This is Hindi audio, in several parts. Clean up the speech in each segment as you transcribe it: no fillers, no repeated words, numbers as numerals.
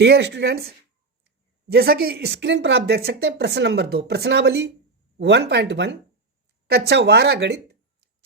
डियर स्टूडेंट्स, जैसा कि स्क्रीन पर आप देख सकते हैं प्रश्न नंबर 2 प्रश्नावली 1.1 कक्षा 12 गणित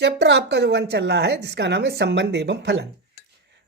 चैप्टर आपका जो 1 चल रहा है जिसका नाम है संबंध एवं फलन।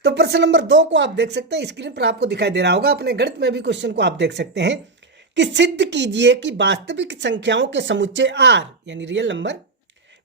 तो प्रश्न नंबर 2 को आप देख सकते हैं, स्क्रीन पर आपको दिखाई दे रहा होगा। अपने गणित में भी क्वेश्चन को आप देख सकते हैं कि सिद्ध कीजिए कि वास्तविक संख्याओं के समुच्चय आर यानी रियल नंबर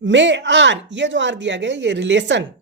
में आर, ये जो आर दिया गया ये relation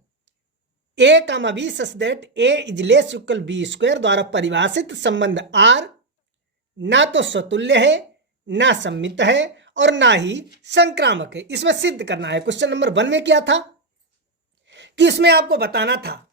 A comma B such that A is less equal B square द्वारा परिभाषित संबंध आर ना तो स्वतुल्य है, ना सम्मित है और ना ही संक्रामक है। इसमें सिद्ध करना है। क्वेश्चन नंबर 1 में क्या था कि इसमें आपको बताना था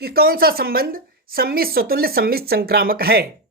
कि कौन सा संबंध सम्मित, स्वतुल्य, सम्मित, संक्रामक है।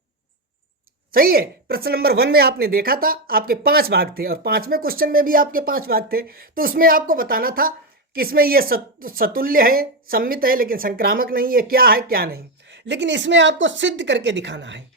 सही है। प्रश्न नंबर 1 में आपने देखा था, आपके 5 भाग थे और 5वें क्वेश्चन में भी आपके 5 भाग थे। तो उसमें आपको बताना था कि इसमें यह स्वतुल्य है, सम्मित है, लेकिन संक्रामक नहीं है, क्या है क्या नहीं। लेकिन इसमें आपको सिद्ध करके दिखाना है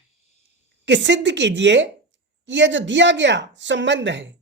कि सिद्ध कीजिए कि यह जो दिया गया संबंध है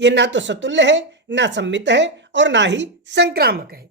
यह ना तो स्वतुल्य है, ना सम्मित है और ना ही संक्रामक है।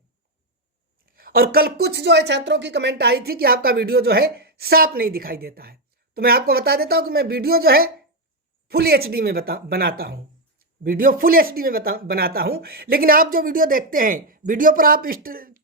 और कल कुछ जो है छात्रों की कमेंट आई थी कि आपका वीडियो जो है साफ नहीं दिखाई देता है। तो मैं आपको बता देता हूं कि मैं वीडियो जो है फुल एचडी में बनाता हूं, वीडियो फुल एचडी में बनाता हूं। लेकिन आप जो वीडियो देखते हैं, वीडियो पर आप इस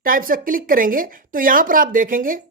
टाइप से क्लिक करेंगे तो यहां पर आप देखेंगे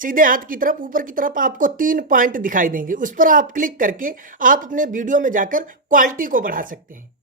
सीधे हाथ की तरफ ऊपर की तरफ आपको 3 पॉइंट दिखाई देंगे। उस पर आप क्लिक करके आप अपने वीडियो में जाकर क्वालिटी को बढ़ा सकते हैं।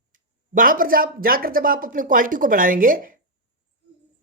वहां पर जाकर जब आप अपने क्वालिटी को बढ़ाएंगे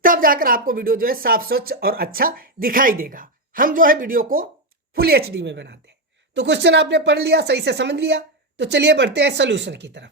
तब जाकर आपको वीडियो जो है साफ स्वच्छ और अच्छा दिखाई देगा। हम जो है वीडियो को फुल एचडी में बनाते हैं। तो क्वेश्चन आपने पढ़ लिया, सही से समझ लिया, तो चलिए बढ़ते हैं सोल्यूशन की तरफ।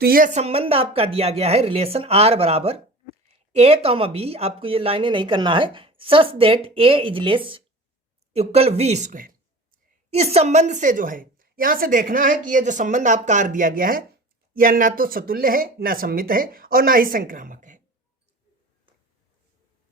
तो यह संबंध आपका दिया गया है रिलेशन आर बराबर ए कॉमा बी, आपको ये लाइनें नहीं करना है, such that A is less equal V square. इस संबंध से जो है यहां से देखना है कि ये जो संबंध आपका आर दिया गया है यह ना तो स्वतुल्य है, ना सम्मित है और ना ही संक्रामक है।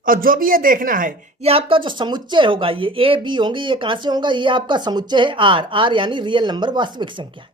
और जो भी ये देखना है ये आपका जो समुच्चय होगा, ये ए बी होंगे, ये कहां से होगा, ये आपका समुच्चय है आर। आर यानी रियल नंबर, वास्तविक संख्या।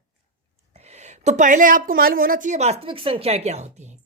तो पहले आपको मालूम होना चाहिए वास्तविक संख्याएं क्या होती हैं।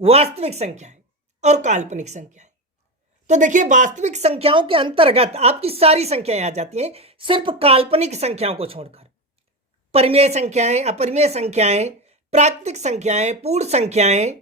वास्तविक संख्याएं और काल्पनिक संख्याएं। तो देखिए वास्तविक संख्याओं के अंतर्गत आपकी सारी संख्याएं आ जाती हैं, सिर्फ काल्पनिक संख्याओं को छोड़कर। परिमेय संख्याएं, अपरिमेय संख्याएं, प्राकृतिक संख्याएं, पूर्ण संख्याएं,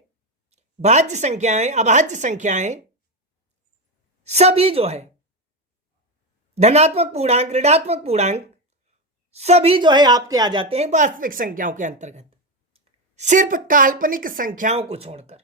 भाज्य संख्याएं, अभाज्य संख्याएं, सभी जो है धनात्मक पूर्णांक, ऋणात्मक पूर्णांक, सभी जो है आपके आ जाते हैं वास्तविक संख्याओं के अंतर्गत, सिर्फ काल्पनिक संख्याओं को छोड़कर।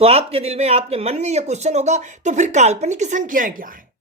तो आपके दिल में, आपके मन में यह क्वेश्चन होगा तो फिर काल्पनिक संख्याएं क्या है?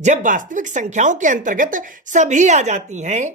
जब वास्तविक संख्याओं के अंतर्गत सभी आ जाती हैं,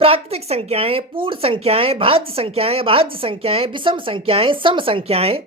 प्राकृतिक संख्याएं, पूर्ण संख्याएं, भाज्य संख्याएं, अभाज्य संख्याएं, विषम संख्याएं, सम संख्याएं,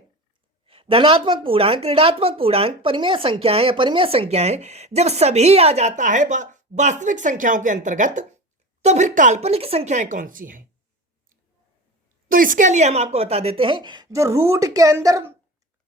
धनात्मक पूर्णांक, ऋणात्मक पूर्णांक, परिमेय संख्याएं, अपरिमेय संख्याएं, जब सभी आ जाता है वास्तविक संख्याओं के अंतर्गत, तो फिर काल्पनिक संख्याएं कौन सी हैं? तो इसके लिए हम आपको बता देते हैं, जो रूट के अंदर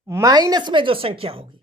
माइनस में जो संख्या होगी,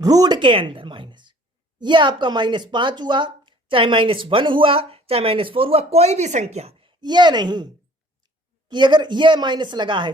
रूट के अंदर माइनस, ये आपका -5 हुआ, चाहे -1 हुआ, चाहे -4 हुआ, कोई भी संख्या, ये नहीं कि अगर ये माइनस लगा है,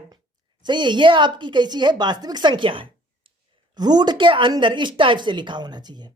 सही है, ये आपकी कैसी है, वास्तविक संख्या है। रूट के अंदर इस टाइप से लिखा होना चाहिए,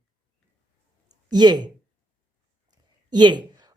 ये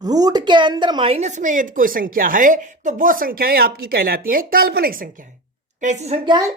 रूट के अंदर माइनस में यदि कोई संख्या है तो वो संख्याएं आपकी कहलाती हैं काल्पनिक संख्याएं। कैसी संख्याएं?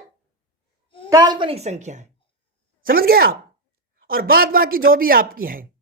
काल्पनिक संख्याएं। समझ गए आप? और बाद बाकी जो भी आपकी हैं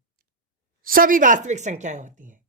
सभी वास्तविक संख्याएं होती हैं।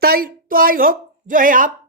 तो आई होप जो है आप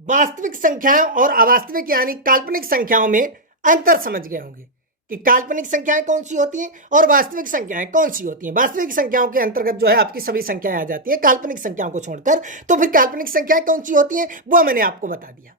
वास्तविक संख्याएं और अवास्तविक यानी काल्पनिक संख्याओं में अंतर समझ गए होंगे कि काल्पनिक संख्याएं कौन सी होती हैं और वास्तविक संख्याएं कौन सी होती हैं। वास्तविक संख्याओं के अंतर्गत जो है आपकी सभी संख्याएं आ जाती हैं, काल्पनिक संख्याओं को छोड़कर। तो फिर काल्पनिक संख्याएं कौन सी होती हैं वो मैंने आपको बता दिया।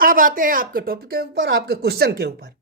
अब आते हैं आपके टॉपिक के ऊपर, आपके क्वेश्चन के ऊपर।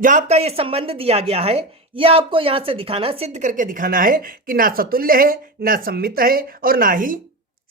जो आपका ये संबंध दिया गया है ये आपको यहां से दिखाना, सिद्ध करके दिखाना है कि ना स्वतुल्य है, ना सम्मित है और ना ही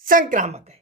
संक्रामक है।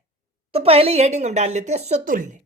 तो पहले ही हेडिंग हम डाल लेते हैं स्वतुल्य,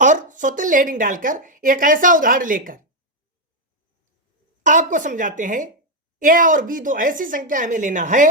और स्वतुल्य हेडिंग डालकर एक ऐसा उदाहरण लेकर आपको समझाते हैं। ए और बी दो ऐसी संख्या हमें लेना है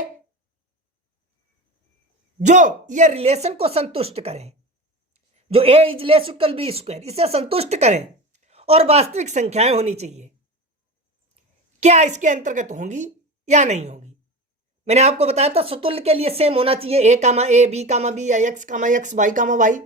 जो ये रिलेशन को संतुष्ट करें, जो A is less equal B square, इसे संतुष्ट करें और वास्तविक संख्याएं होनी चाहिए। क्या इसके अंतर्गत होंगी या नहीं होगी। मैंने आपको बताया था सतुल्य के लिए सेम होना चाहिए, ए कामा ए, बी कामा बी, या x comma x, Y comma y.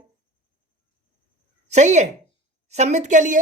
सही है। सम्मित के लिए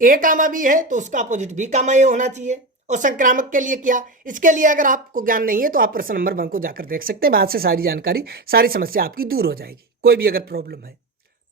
ए कामा बी है तो उसका अपोजिट बी कामा ए होना चाहिए। और संक्रामक के लिए क्या, इसके लिए अगर आपको ज्ञान नहीं है तो आप प्रश्न नंबर 1 को जाकर देख सकते हैं, बाद से सारी जानकारी, सारी समस्या आपकी दूर हो जाएगी, कोई भी अगर प्रॉब्लम है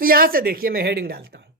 तो। यहां से देखिए मैं हेडिंग डालता हूं,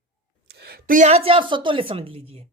तो यहां से आप सतुल्य समझ लीजिए।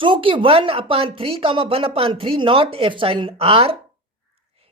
चूंकि 1/3, 1/3 नॉट एप्सिलॉन आर,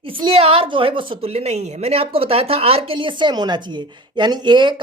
इसलिए आर जो है वो सतुल्य नहीं है। मैंने आपको बताया था आर के लिए सेम होना चाहिए, यानी ए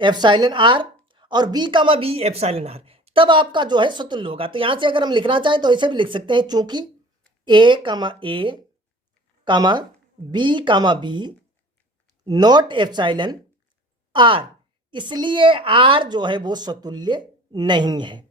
एप्सिलॉन आर और बी एप्सिलॉन आर, तब आपका जो है सतुल्य होगा। तो यहां से अगर हम लिखना चाहें तो ऐसे भी लिख सकते हैं, चूंकि a b not epsilon R, इसलिए आर जो है वो सतुल्य नहीं है।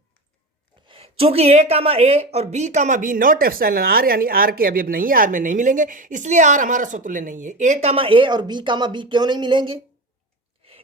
चूंकि ए और बी नॉट एप्सिलॉन आर, यानी आर के अवयव नहीं है, आर में नहीं मिलेंगे, इसलिए आर हमारा सतुल्य नहीं है। ए और बी क्यों नहीं मिलेंगे,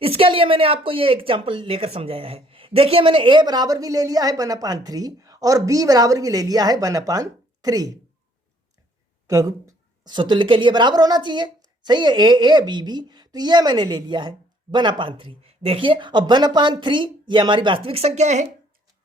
इसके लिए मैंने आपको ये एग्जांपल लेकर समझाया है। देखिए मैंने ए बराबर भी ले लिया है 1/3 और बी बराबर भी ले लिया है 1/3, क्योंकि सतुल्य के लिए बराबर होना चाहिए। सही है, ए बी, तो ये मैंने ले लिया है 1/3। देखिए अब 1/3 ये हमारी वास्तविक संख्या है,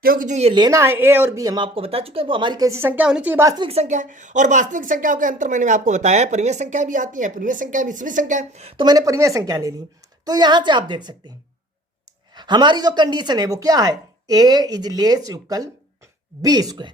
क्योंकि जो ये लेना है ए और बी हम आपको बता चुके हैं, वो हमारी कैसी संख्या होनी चाहिए, वास्तविक संख्या है। और वास्तविक संख्याओं के अंतर मैंने आपको बताया है, परिमेय संख्या भी आती है, परिमेय संख्या भी विषम संख्या है, तो मैंने परिमेय संख्या ले ली। तो यहां से आप देख सकते हैं हमारी जो कंडीशन है वो क्या है, A is less equal B square.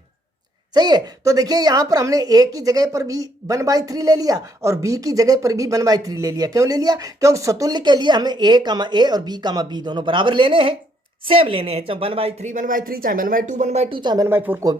सही है, तो देखिए यहां पर हमने ए की जगह पर भी 1/3 ले लिया और बी की जगह पर भी 1/3 ले लिया। क्यों ले लिया, क्योंकि सतुल्य के लिए हमें ए और बी दोनों बराबर लेने हैं, सेम लेने हैं, चाहे 1/3 चाहे 1/2 चाहे 1/4 को।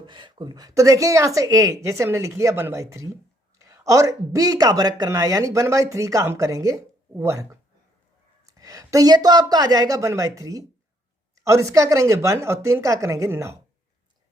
तो देखिए यहां से ए जैसे हमने लिख लिया 1/3 और बी का वर्ग करना है, यानी 1/3 का हम करेंगे वर्ग, तो ये तो आपका आ जाएगा 1/3 और इसका करेंगे 1 और 3 का करेंगे 9।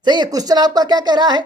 सही है, क्वेश्चन आपका क्या कह रहा है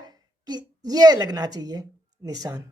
कि ये लगना चाहिए निशान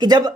कि जब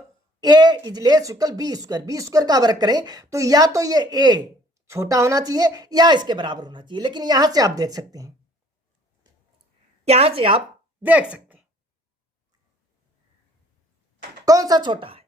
A is less equal B square का वर्ग करें तो या तो ये ए छोटा होना चाहिए या इसके बराबर होना चाहिए। लेकिन यहां से आप देख सकते हैं, यहां से आप देख सकते हैं कौन सा छोटा है।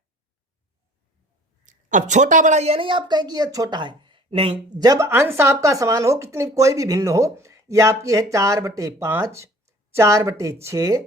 अब छोटा बड़ा ये नहीं आप कहें कि ये छोटा है, नहीं, जब अंश आपका समान हो, कितनी कोई भी भिन्न हो, ये आपकी है 4/5, 4/6,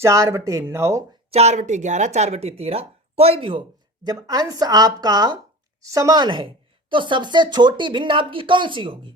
4/9, 4/11, 4/13, कोई भी हो, जब अंश आपका समान है तो सबसे छोटी भिन्न आपकी कौन सी होगी,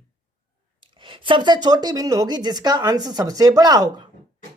सबसे छोटी भिन्न होगी जिसका अंश सबसे बड़ा होगा।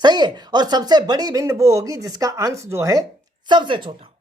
सही है, और सबसे बड़ी भिन्न वो होगी जिसका अंश जो है सबसे छोटा होगा।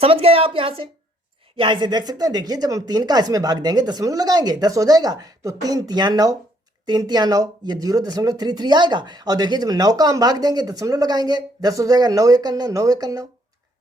समझ गए आप, यहां से देख सकते हैं। देखिए जब हम 3 का इसमें भाग देंगे, दशमलव लगाएंगे, 10 हो जाएगा, तो 3 तिया 9, 3 तिया 9, ये 0.33 आएगा। और देखिए जब 9 का हम भाग देंगे, दशमलव लगाएंगे, 10 हो जाएगा, 9 1 9, 9 1 9,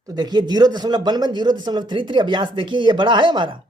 तो देखिए 0.11, 0.33। अब यहां से देखिए ये बड़ा है हमारा।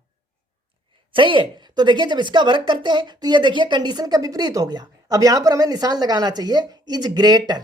सही है, तो देखिए जब इसका वर्ग करते हैं तो ये देखिए कंडीशन का विपरीत हो गया। अब यहां पर हमें निशान लगाना चाहिए इज ग्रेटर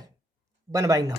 1/9।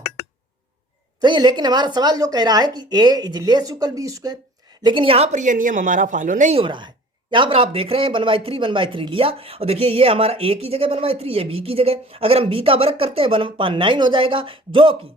सही है, लेकिन हमारा सवाल जो कह रहा है कि A is less equal B square, लेकिन यहां पर यह नियम हमारा फॉलो नहीं हो रहा है। यहां पर आप देख रहे हैं 1/3 लिया, और देखिए ये हमारा ए की जगह 1/3, ये बी की जगह, अगर हम बी का वर्ग करते हैं 1/9 हो जाएगा, जो कि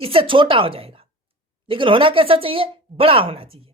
इससे छोटा हो जाएगा। लेकिन होना कैसा चाहिए, बड़ा होना चाहिए,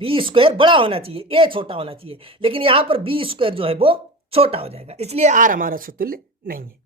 बी स्क्वायर बड़ा होना चाहिए, ए छोटा होना चाहिए, लेकिन यहां पर बी स्क्वायर जो है वो छोटा हो जाएगा, इसलिए आर हमारा सतुल्य नहीं है।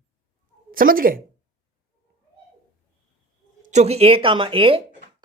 समझ गए, क्योंकि a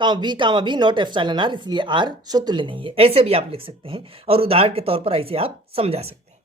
b not epsilon R, इसलिए आर सतुल्य नहीं है। ऐसे भी आप लिख सकते हैं और उदाहरण के तौर पर ऐसे आप समझा सकते हैं।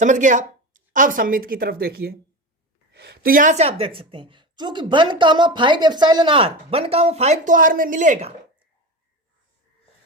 समझ गए आप। अब सम्मित की तरफ देखिए, तो यहां से आप देख सकते हैं क्योंकि 1,5 एप्सिलॉन आर, 1,5 तो आर में मिलेगा,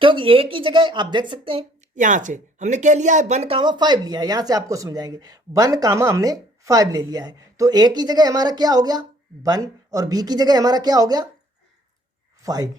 क्योंकि ए की जगह आप देख सकते हैं यहां से हमने क्या लिया है 1,5 लिया है। यहां से आपको समझाएंगे 1, हमने 5 ले लिया है, तो ए की जगह हमारा क्या हो गया 1 और बी की जगह हमारा क्या हो गया 5।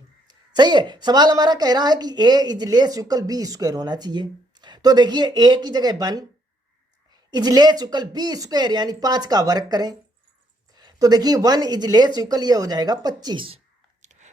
सही है, सवाल हमारा कह रहा है कि A is less equal B square होना चाहिए, तो देखिए ए की जगह 1 is less equal B square, यानी 5 का वर्ग करें, तो देखिए 1 इज लेस इक्वल ये हो जाएगा 25।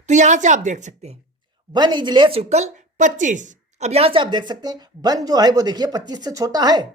तो यहां से आप देख सकते हैं 1 इज लेस इक्वल 25, अब यहां से आप देख सकते हैं वन जो है वो देखिए 25 से छोटा है,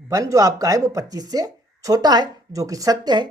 वन जो आपका है वो 25 से छोटा है, जो कि सत्य है।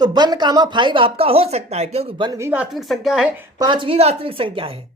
तो 1,5 आपका हो सकता है, क्योंकि 1 भी वास्तविक संख्या है, 5 भी वास्तविक संख्या है,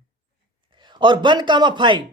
और 1,5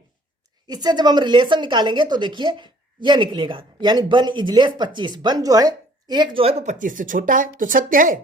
इससे जब हम रिलेशन निकालेंगे तो देखिए यह निकलेगा, यानी 1 इज लेस 25, 1 जो है एक जो है वो 25 से छोटा है, तो सत्य है।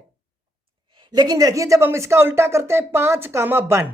लेकिन देखिए जब हम इसका उल्टा करते हैं 5,1,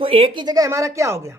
तो ए की जगह हमारा क्या हो गया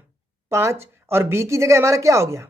5, और बी की जगह हमारा क्या हो गया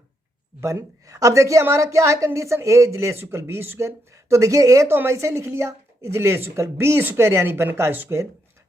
1। अब देखिए हमारा क्या है condition, a is less equal B square. तो देखिए ए तो हम ऐसे लिख लिया is less equal B square, यानी 1 का स्क्वायर।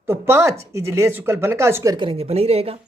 तो 5 इज लेस इक्वल 1 का स्क्वायर करेंगे, बन ही रहेगा।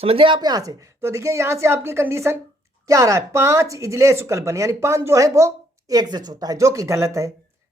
समझ रहे आप यहाँ से? तो देखिए यहाँ से आपकी कंडीशन क्या आ रहा है, 5 इज लेस इक्वल 1, यानी 5 जो है वो 1 से छोटा है, जो कि गलत है।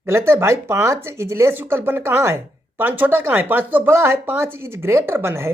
गलत है भाई, 5 इज लेस इक्वल 1 कहाँ है, 5 छोटा कहाँ है, 5 तो बड़ा है, 5 इज ग्रेटर 1 है,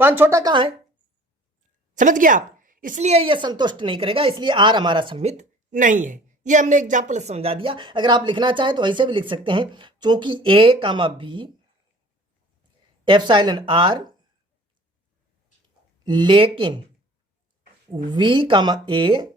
5 छोटा कहाँ है। समझ गए आप? इसलिए ये संतुष्ट नहीं करेगा, इसलिए आर हमारा सम्मित नहीं है। ये हमने एग्जाम्पल समझा दिया। अगर आप लिखना चाहें तो ऐसे भी लिख सकते हैं, चूंकि a comma b epsilon R, लेकिन v comma a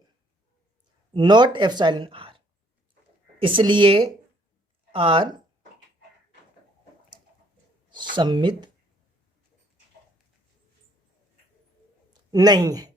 not epsilon R, इसलिए आर सम्मित नहीं है।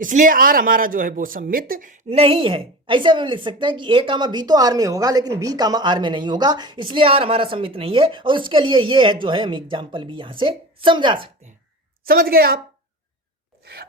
इसलिए आर हमारा जो है वो सम्मित नहीं है। ऐसे में लिख सकते हैं कि ए कामा बी तो आर में होगा, लेकिन बी कामा आर में नहीं होगा, इसलिए आर हमारा सम्मित नहीं है। और उसके लिए ये है जो है हम एग्जाम्पल भी यहां से समझा सकते हैं। समझ गए आप?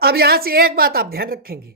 अब यहां से एक बात आप ध्यान रखेंगे,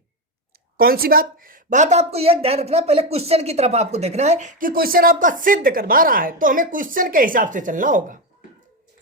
कौन सी बात? बात आपको यह ध्यान रखना है, पहले क्वेश्चन की तरफ आपको देखना है कि क्वेश्चन आपका सिद्ध करवा रहा है, तो हमें क्वेश्चन के हिसाब से चलना होगा।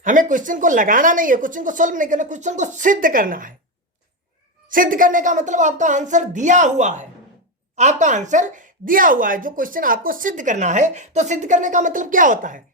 हमें क्वेश्चन को लगाना नहीं है, क्वेश्चन को सोल्व नहीं करना, क्वेश्चन को सिद्ध करना है। सिद्ध करने का मतलब आपका आंसर दिया हुआ है, आपका आंसर दिया हुआ है, जो क्वेश्चन आपको सिद्ध करना है। तो सिद्ध करने का मतलब क्या होता है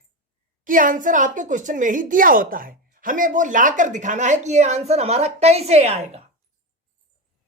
कि आंसर आपके क्वेश्चन में ही दिया होता है, हमें वो लाकर दिखाना है कि ये आंसर हमारा कैसे आएगा,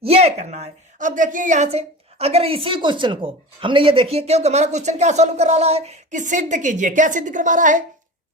ये करना है। अब देखिए यहां से अगर इसी क्वेश्चन को हमने ये देखिए, क्योंकि हमारा क्वेश्चन क्या सॉल्व करा रहा है कि सिद्ध कीजिए, क्या सिद्ध करवा रहा है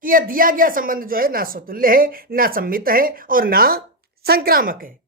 कि यह दिया गया संबंध जो है ना स्वतुल्य है, ना सम्मित है, और ना संक्रामक है।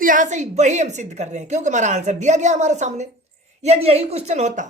तो यहां से वही हम सिद्ध कर रहे हैं, क्योंकि हमारा आंसर दिया गया हमारे सामने। यदि यही क्वेश्चन होता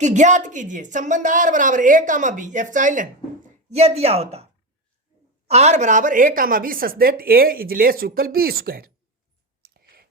कि ज्ञात कीजिए संबंध आर बराबर ए कामा बी एप्सिलॉन, यह दिया होता आर बराबर A comma B such that A is less equal B square,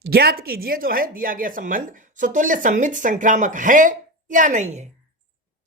ज्ञात कीजिए जो है दिया गया संबंध स्वतुल्य सम्मित संक्रामक है या नहीं है,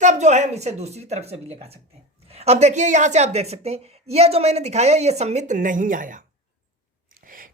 तब जो है हम इसे दूसरी तरफ से भी लगा सकते हैं। अब देखिए यहां से आप देख सकते हैं, यह जो मैंने दिखाया ये सम्मित नहीं आया,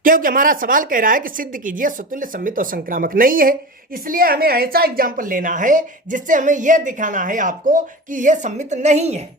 क्योंकि हमारा सवाल कह रहा है कि सिद्ध कीजिए स्वतुल्य सम्मित और संक्रामक नहीं है। इसलिए हमें ऐसा एग्जाम्पल लेना है जिससे हमें यह दिखाना है आपको कि यह सम्मित नहीं है।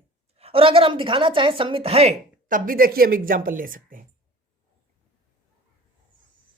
और अगर हम दिखाना चाहें सम्मित है, तब भी देखिए हम एग्जाम्पल ले सकते हैं,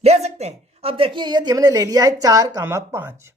ले सकते हैं। अब देखिए यदि हमने ले लिया है 4,5,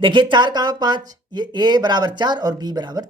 देखिए 4,5, ये a बराबर 4 और b बराबर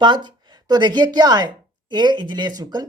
5, तो देखिए क्या है a is less equal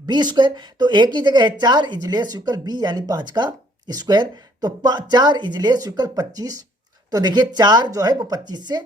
B square, तो a की जगह है 4 इज लेस इक्वल b, यानी 5 का स्क्वायर, तो 4 इज लेस इक्वल 25। तो देखिए 4 जो है वो 25 से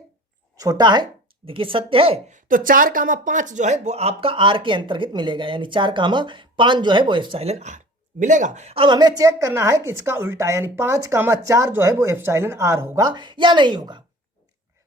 छोटा है, देखिए सत्य है। तो 4,5 जो है वो आपका आर के अंतर्गत मिलेगा, यानी 4,5 जो है वो एप्सिलॉन आर मिलेगा। अब हमें चेक करना है कि इसका उल्टा, यानी 5,4 जो है वो एप्सिलॉन आर होगा या नहीं होगा।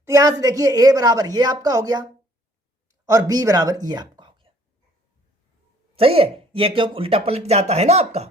तो यहां से देखिए ए बराबर ये आपका हो गया और बी बराबर ये आपका हो गया, सही है। ये क्यों उल्टा पलट जाता है ना आपका,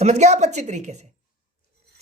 समझ गया आप अच्छी तरीके से,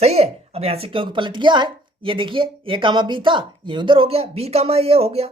सही है। अब यहां से क्योंकि पलट गया है, ये देखिए ए कामा बी था, ये उधर हो गया, बी कामा ये हो गया।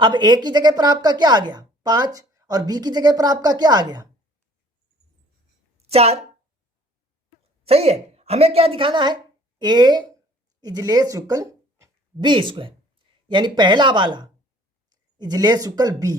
अब ए की जगह पर आपका क्या आ गया 5, और बी की जगह पर आपका क्या आ गया 4, सही है। हमें क्या दिखाना है, A is less equal B square, यानी पहला वाला इज लेस इक्वल बी,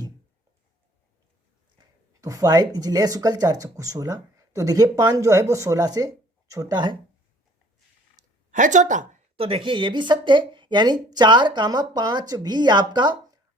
तो 5 इज लेस इक्वल 4 चक्कू 16, तो देखिए 5 जो है वो 16 से छोटा है छोटा। तो देखिए ये भी सत्य है, यानी 4,5 भी आपका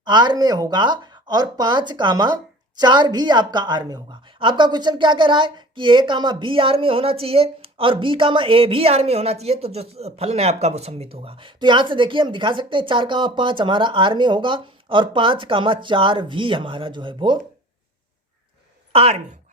आर में होगा और 5,4 भी आपका आर में होगा। आपका क्वेश्चन क्या कह रहा है कि ए कामा बी आर में होना चाहिए और बी कामा ए भी आर में होना चाहिए, तो जो फलन है आपका वो सम्मित होगा। तो यहां से देखिए हम दिखा सकते हैं 4,5 हमारा आर में होगा और 5,4 भी हमारा जो है वो आर में होगा।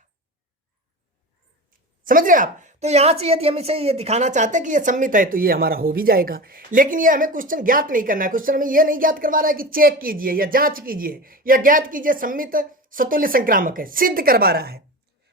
समझ रहे आप? तो यहां से यदि हम इसे ये दिखाना चाहते हैं कि ये सम्मित है तो ये हमारा हो भी जाएगा, लेकिन ये हमें क्वेश्चन ज्ञात नहीं करना है। क्वेश्चन हमें ये नहीं ज्ञात करवा रहा है कि चेक कीजिए या जांच कीजिए या ज्ञात कीजिए सम्मित सतुल्य संक्रामक है, सिद्ध करवा रहा है।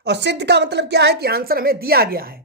और सिद्ध का मतलब क्या है कि आंसर हमें दिया गया है,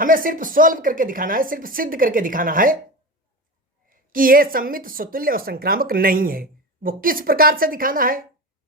हमें सिर्फ सॉल्व करके दिखाना है, सिर्फ सिद्ध करके दिखाना है कि यह सम्मित सतुल्य और संक्रामक नहीं है। वो किस प्रकार से दिखाना है,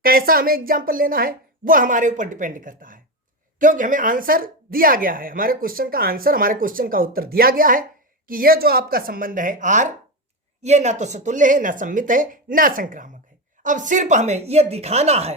कैसा हमें एग्जाम्पल लेना है, वो हमारे ऊपर डिपेंड करता है, क्योंकि हमें आंसर दिया गया है, हमारे क्वेश्चन का आंसर, हमारे क्वेश्चन का उत्तर दिया गया है कि ये जो आपका संबंध है आर, ये ना तो सतुल्य है, ना सम्मित है, ना संक्रामक है। अब सिर्फ हमें यह दिखाना है।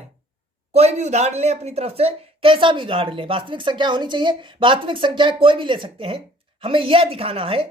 कोई भी उदाहरण लें अपनी तरफ से, कैसा भी उदाहरण लें, वास्तविक संख्या होनी चाहिए, वास्तविक संख्या कोई भी ले सकते हैं। हमें यह दिखाना है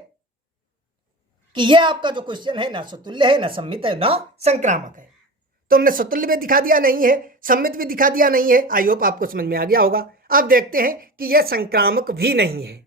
कि यह आपका जो क्वेश्चन है ना सतुल्य है, ना सम्मित है, ना संक्रामक है। तो हमने सतुल्य भी दिखा दिया नहीं है, सम्मित भी दिखा दिया नहीं है। आई होप आपको समझ में आ गया होगा। अब देखते हैं कि यह संक्रामक भी नहीं है।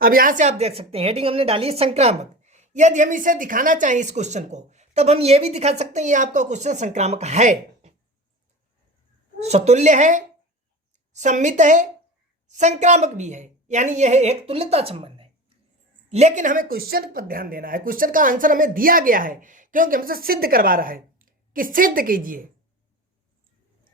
अब यहां से आप देख सकते हैं हेडिंग हमने डाली है संक्रामक। यदि हम इसे दिखाना चाहें इस क्वेश्चन को, तब हम यह भी दिखा सकते हैं ये आपका क्वेश्चन संक्रामक है, सतुल्य है, सम्मित है, संक्रामक भी है, यानी यह एक तुल्यता संबंध है। लेकिन हमें क्वेश्चन पर ध्यान देना है। क्वेश्चन का आंसर हमें दिया गया है, क्योंकि हमसे सिद्ध करवा रहा है कि सिद्ध कीजिए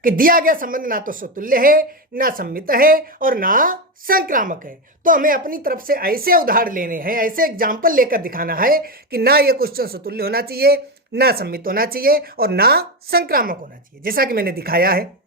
कि दिया गया संबंध ना तो सतुल्य है, ना सम्मित है, और ना संक्रामक है। तो हमें अपनी तरफ से ऐसे उदाहरण लेने हैं, ऐसे एग्जाम्पल लेकर दिखाना है कि ना ये क्वेश्चन सतुल्य होना चाहिए, ना सम्मित होना चाहिए, और ना संक्रामक होना चाहिए। जैसा कि मैंने दिखाया है,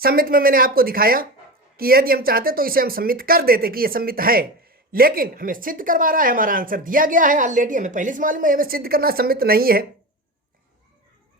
सम्मित में मैंने आपको दिखाया कि यदि हम चाहते तो इसे हम सम्मित कर देते कि ये सम्मित है, लेकिन हमें सिद्ध करवा रहा है, हमारा आंसर दिया गया है ऑलरेडी, हमें पहले से मालूम है हमें सिद्ध करना सम्मित नहीं है,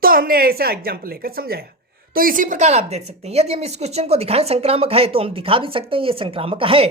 तो हमने ऐसा एग्जाम्पल लेकर समझाया। तो इसी प्रकार आप देख सकते हैं यदि हम इस क्वेश्चन को दिखाएं संक्रामक है तो हम दिखा भी सकते हैं ये संक्रामक है,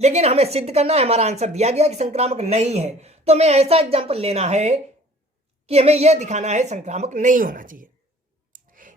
लेकिन हमें सिद्ध करना है, हमारा आंसर दिया गया कि संक्रामक नहीं है, तो हमें ऐसा एग्जाम्पल लेना है कि हमें यह दिखाना है संक्रामक नहीं होना चाहिए।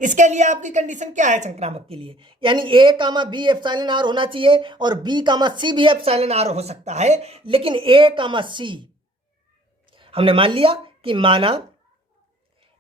इसके लिए आपकी कंडीशन क्या है संक्रामक के लिए, यानी ए कामा बी एप्सिलॉन आर होना चाहिए और बी कामा सी भी एप्सिलॉन आर हो सकता है, लेकिन ए कामा सी हमने मान लिया कि माना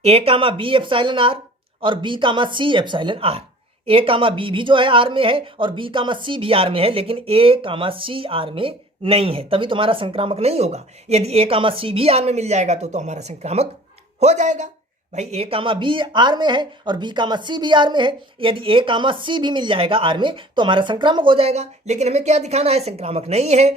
a comma b epsilon R और b comma c epsilon R. A comma b भी जो है आर में है और बी कामा सी भी आर में है, लेकिन ए कामा सी आर में नहीं है, तभी तुम्हारा संक्रामक नहीं होगा। यदि ए कामा सी भी आर में मिल जाएगा तो हमारा संक्रामक हो जाएगा। भाई ए कामा बी आर में है और बी कामा सी भी आर में है, यदि ए कामा सी भी मिल जाएगा आर में तो हमारा संक्रामक हो जाएगा। लेकिन हमें क्या दिखाना है, संक्रामक नहीं है,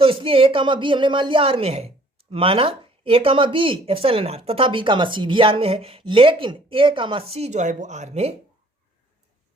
तो इसलिए ए कामा बी हमने मान लिया आर में है, माना a comma b epsilon are तथा बी कामा सी भी आर में है, लेकिन ए कामा सी जो है वो आर में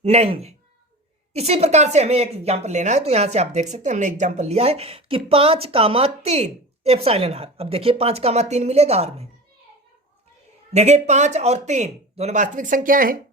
नहीं है। इसी प्रकार से हमें एक एग्जाम्पल लेना है, तो यहां से आप देख सकते हैं हमने एग्जाम्पल लिया है कि 5 कामा 3 एप्सिलॉन आर। अब देखिए 5 कामा 3 मिलेगा आर में, देखिए 5 और 3 दोनों वास्तविक संख्याएं हैं।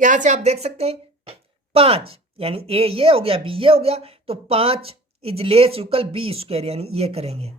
यहां से आप देख सकते हैं 5 यानी ए ये हो गया, बी ये हो गया, तो 5 is less equal B square, यानी ये करेंगे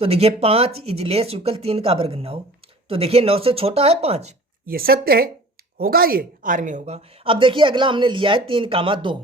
तो देखिए 5 इज लेस इक्वल 3 का वर्ग 9, तो देखिए 9 से छोटा है 5, ये सत्य है, होगा, ये आर में होगा। अब देखिए अगला हमने लिया है 3 कामा 2,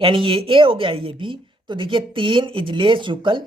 यानी ये ए हो गया, ये बी, तो देखिए 3 इज लेस इक्वल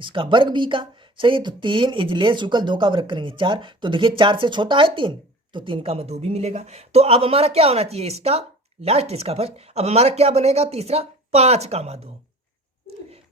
इसका वर्ग बी का, सही है, तो 3 इज लेस इक्वल 2 का वर्ग करेंगे 4, तो देखिए 4 से छोटा है 3, तो 3 कामा 2 भी मिलेगा। तो अब हमारा क्या होना चाहिए, इसका लास्ट इसका फर्स्ट, अब हमारा क्या बनेगा तीसरा, 5 कामा 2,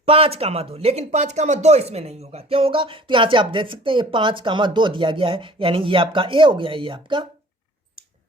5 कामा 2, लेकिन 5 कामा 2 इसमें नहीं होगा, क्यों होगा, तो यहां से आप देख सकते हैं ये 5 कामा 2 दिया गया है, यानी ये आपका ए हो गया, ये आपका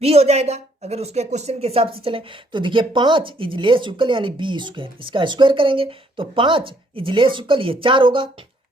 बी हो जाएगा अगर उसके क्वेश्चन के हिसाब से चले। तो देखिए 5 इज लेस इक्वल यानी बी स्क्वायर, इसका स्क्वायर करेंगे तो 5 इज लेस इक्वल ये 4 होगा,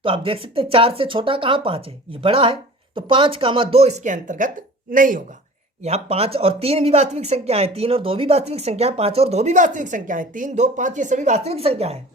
तो आप देख सकते हैं 4 से छोटा कहाँ 5 है, ये बड़ा है, तो 5 कामा 2 इसके अंतर्गत नहीं होगा। यहाँ 5 और 3 भी वास्तविक संख्या है, 3 और 2 भी वास्तविक संख्या है, 5 और 2 भी वास्तविक संख्या है, 3 2 5 ये सभी वास्तविक संख्या है।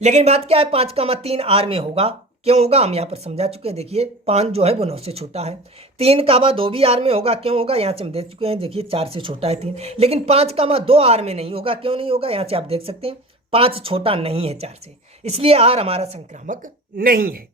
लेकिन बात क्या है, 5 कामा 3 आर में होगा, क्यों होगा हम यहाँ पर समझा चुके हैं। देखिए 5 जो है वो 9 से छोटा है, 3 कामा 2 भी आर में होगा, क्यों होगा, यहाँ से हम देख चुके हैं, देखिए 4 से छोटा है 3, लेकिन 5 कामा 2 आर में नहीं होगा, क्यों नहीं होगा, यहाँ से आप देख सकते हैं 5 छोटा नहीं है 4 से, इसलिए आर हमारा संक्रामक नहीं है।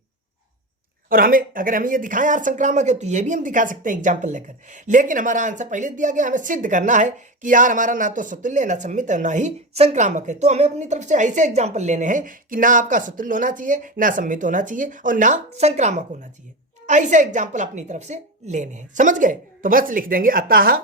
और हमें अगर हमें ये दिखाएं आर संक्रामक है तो ये भी हम दिखा सकते हैं एग्जाम्पल लेकर, लेकिन हमारा आंसर पहले दिया गया, हमें सिद्ध करना है कि यार हमारा ना तो सतुल्य, ना सम्मित, ना ही संक्रामक है। तो हमें अपनी तरफ से ऐसे एग्जाम्पल लेने हैं कि ना आपका सतुल्य होना चाहिए, ना सम्मित होना चाहिए, और ना संक्रामक होना चाहिए। ऐसे एग्जाम्पल अपनी तरफ से लेने हैं, समझ गए। तो बस लिख देंगे अतः,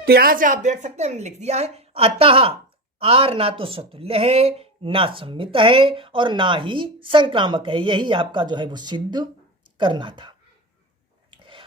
तो यहां से आप देख सकते हैं हमने लिख दिया है अतः आर ना तो सतुल्य है, ना सम्मित है और ना ही संक्रामक है। यही आपका जो है वो सिद्ध करना था।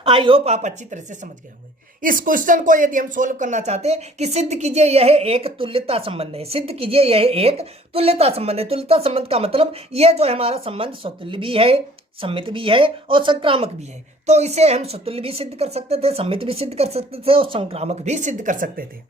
आई होप आप अच्छी तरह से समझ गए होंगे। इस क्वेश्चन को यदि हम सोल्व करना चाहते हैं कि सिद्ध कीजिए यह एक तुल्यता संबंध है, सिद्ध कीजिए यह एक तुल्यता संबंध है। तुल्यता संबंध का मतलब यह जो है हमारा संबंध स्वतुल्य भी है, सम्मित भी है और संक्रामक भी है। तो इसे हम स्वतुल्य भी सिद्ध कर सकते थे, सम्मित भी सिद्ध कर सकते थे और संक्रामक भी सिद्ध कर सकते थे।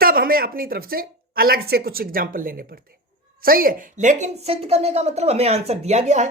तब हमें अपनी तरफ से अलग से कुछ एग्जाम्पल लेने पड़ते, सही है। लेकिन सिद्ध करने का मतलब हमें आंसर दिया गया है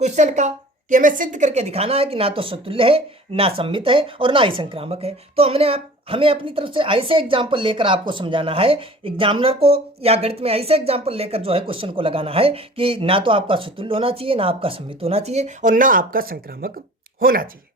क्वेश्चन का कि हमें सिद्ध करके दिखाना है कि ना तो सतुल्य है, ना सम्मित है और ना ही संक्रामक है। तो हमें अपनी तरफ से ऐसे एग्जाम्पल लेकर आपको समझाना है, एग्जामिनर को या गणित में ऐसे एग्जाम्पल लेकर जो है क्वेश्चन को लगाना है कि ना तो आपका सतुल्य होना चाहिए, ना आपका सम्मित होना चाहिए और ना आपका संक्रामक होना चाहिए।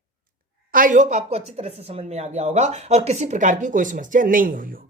आई होप आपको अच्छी तरह से समझ में आ गया होगा और किसी प्रकार की कोई समस्या नहीं हुई होगी।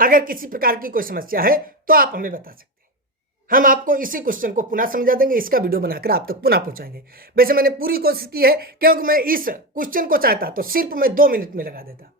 अगर किसी प्रकार की कोई समस्या है तो आप हमें बता सकते हैं, हम आपको इसी क्वेश्चन को पुनः समझा देंगे, इसका वीडियो बनाकर आप तक पुनः पहुंचाएंगे। वैसे मैंने पूरी कोशिश की है क्योंकि मैं इस क्वेश्चन को चाहता तो सिर्फ मैं 2 मिनट में लगा देता,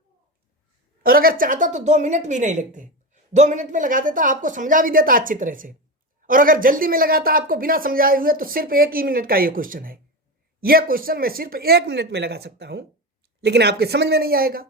और अगर चाहता तो 2 मिनट भी नहीं लगते, 2 मिनट में लगा देता, आपको समझा भी देता अच्छी तरह से। और अगर जल्दी में लगाता आपको बिना समझाए हुए तो सिर्फ 1 ही मिनट का ये क्वेश्चन है। यह क्वेश्चन मैं सिर्फ 1 मिनट में लगा सकता हूं, लेकिन आपके समझ में नहीं आएगा।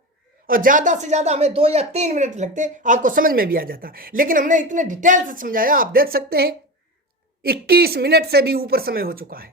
और ज्यादा से ज्यादा हमें 2 या 3 मिनट लगते, आपको समझ में भी आ जाता। लेकिन हमने इतने डिटेल से समझाया, आप देख सकते हैं 21 मिनट से भी ऊपर समय हो चुका है,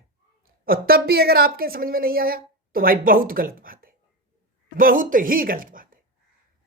और तब भी अगर आपके समझ में नहीं आया तो भाई बहुत गलत बात है, बहुत ही गलत बात है।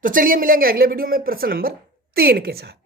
तो चलिए मिलेंगे अगले वीडियो में प्रश्न नंबर 3 के साथ।